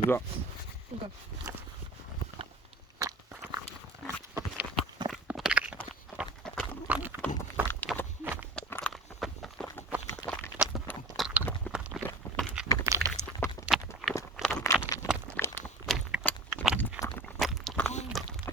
Да.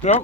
Ja.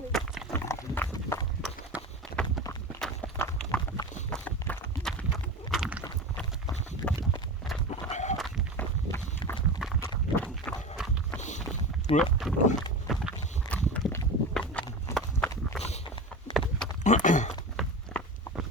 Ja.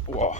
Wow.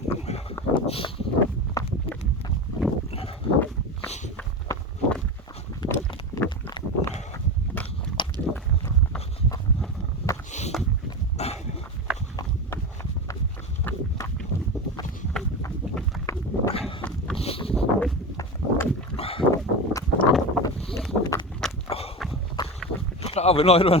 Sao với nồi luôn.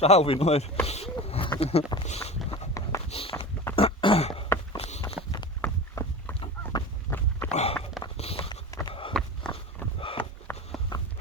Sao với nồi.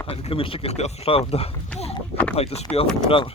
Ein gemütlich auf der Frau da. Halt das Bier auf der Frau.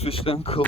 Zwischen den Kuh.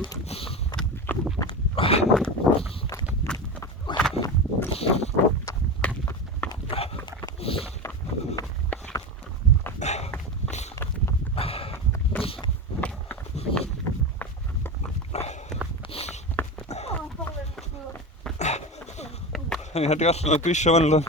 Jag hade ganska något grischa väl.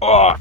Åh!